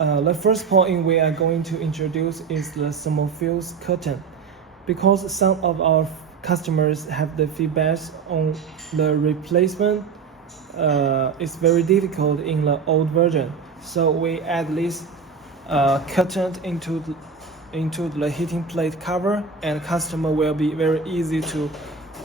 The first point we are going to introduce is the thermofuse curtain. Because some of our customers have the feedbacks on the replacement, it's very difficult in the old version. So we add this curtain into the heating plate cover, and customer will be very easy to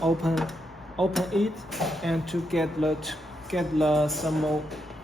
open it and to get the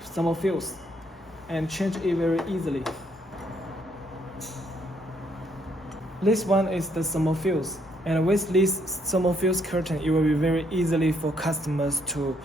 thermofuse and change it very easily. This one is the thermofuse, and with this thermofuse curtain, it will be very easily for customers to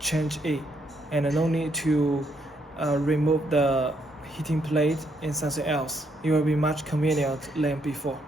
change it, and no need to remove the heating plate and something else. It will be much convenient than before.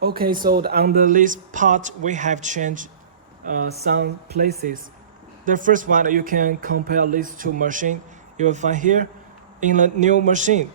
Okay, so under this part, we have changed some places. The first one, you can compare these two machines. You will find here, in the new machine,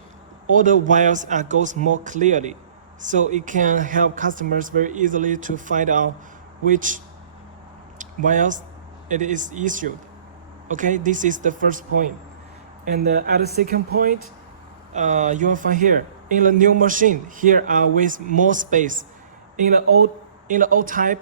all the wires goes more clearly, so it can help customers very easily to find out which wires it is issued. Okay, this is the first point. And at the second point, you will find here, in the new machine, here with more space. In the old type,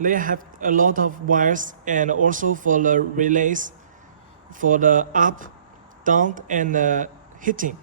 they have a lot of wires, and also for the relays, for the up, down, and heating.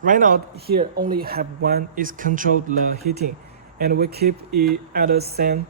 Right now, here only have one is controlled the heating, and we keep it at the same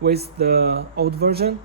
with the old version.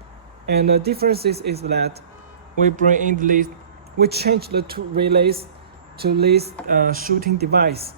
And the difference is that we bring in this, we change the two relays to this shooting device,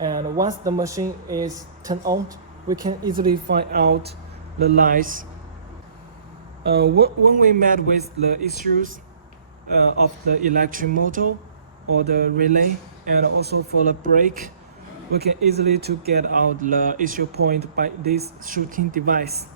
and once the machine is turned on, we can easily find out the lights. When we met with the issues of the electric motor or the relay, and also for the brake, we can easily to get out the issue point by this shooting device.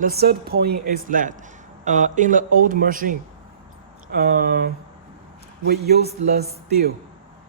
The third point is that in the old machine, we use the steel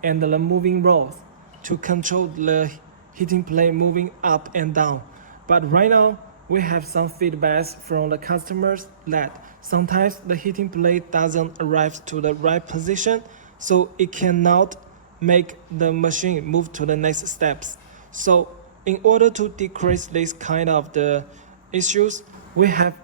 and the moving rod to control the heating plate moving up and down. But right now, we have some feedbacks from the customers that sometimes the heating plate doesn't arrive to the right position, so it cannot make the machine move to the next steps. So in order to decrease this kind of the issues, we have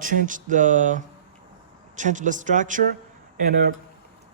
changed the structure and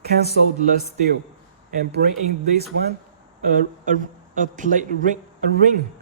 canceled the steel and bring in this one a plate ring.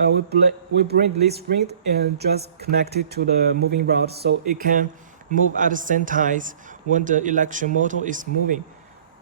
We bring this ring and just connect it to the moving rod, so it can move at the same time when the electric motor is moving.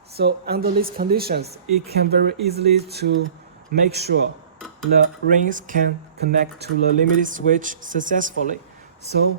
So under these conditions, it can very easily to make sure the rings can connect to the limited switch successfully. So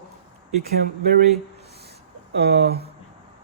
it can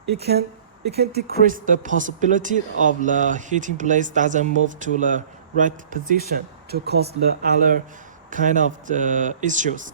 it can decrease the possibility of the heating plate doesn't move to the right position to cause the other kind of the issues.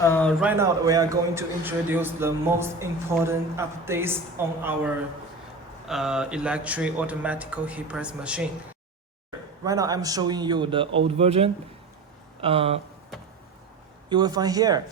Right now, we are going to introduce the most important updates on our electric automatic heat press machine. Right now, I'm showing you the old version. You will find here,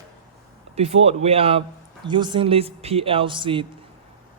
before we are using this PLC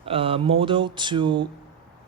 model to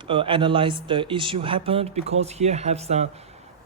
analyze the issue happened, because here have some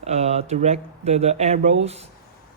the arrows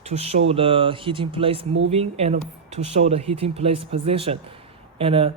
to show the heating place moving and to show the heating place position. And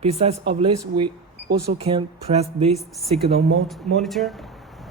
besides of this, we also can press this signal monitor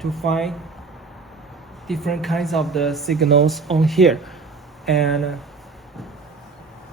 to find different kinds of the signals on here. And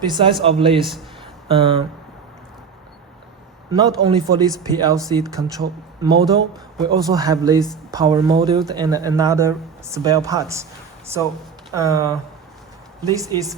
besides of this, not only for this PLC control model, we also have this power module and another spare parts. So this is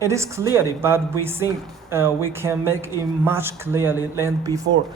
it is clearly, but we think we can make it much clearly than before.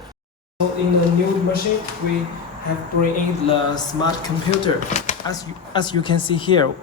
So in the new machine, we have bring in the smart computer. As you can see here,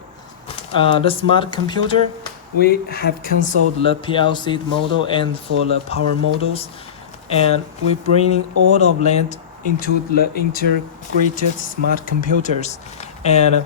the smart computer, we have canceled the PLC model and for the power models, and we bring all of them into the integrated smart computers. And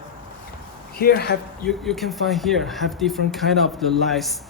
here you can find here have different kind of the lights,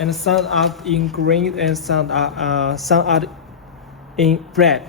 and some are in green and some are in red.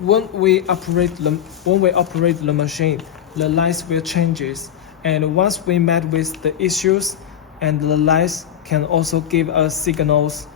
When we operate the machine, the lights will changes, and once we met with the issues, and the lights can also give us signals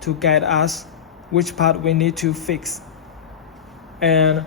to guide us which part we need to fix. And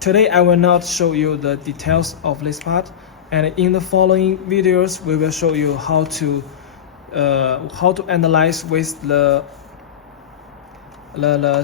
today I will not show you the details of this part, and in the following videos we will show you how to analyze with the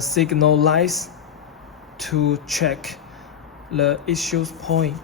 signal lights to check the issues point.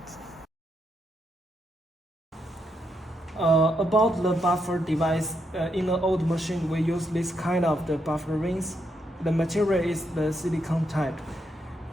About the buffer device, in the old machine we use this kind of the buffer rings. The material is the silicone type,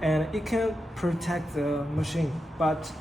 and it can protect the machine. But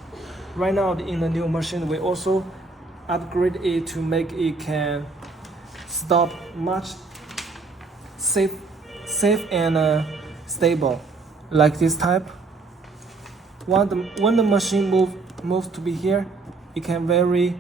right now in the new machine we also upgrade it to make it can stop much safe and stable, like this type. When the machine moves to be here, it can very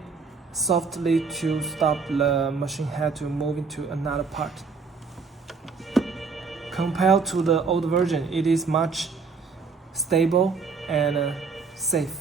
softly to stop the machine head to move into another part. Compared to the old version, it is much stable and safe.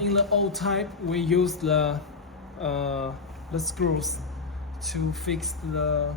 In the old type, we use the screws to fix the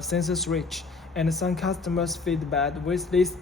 sensor switch, and some customers feedback with these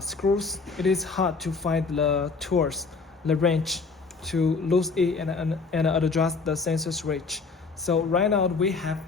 screws it is hard to find the tools, the wrench to loose it and adjust the sensor switch. So right now we have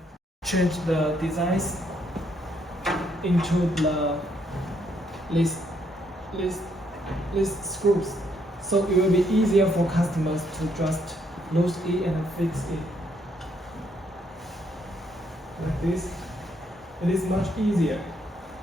changed the designs into these screws, so it will be easier for customers to just loose it and fix it. Like this, it is much easier.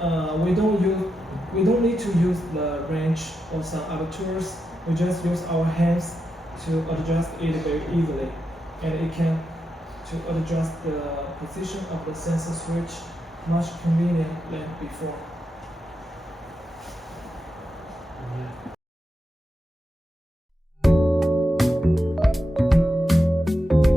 We don't need to use the wrench or some other tools. We just use our hands to adjust it very easily, and it can to adjust the position of the sensor switch much convenient than before.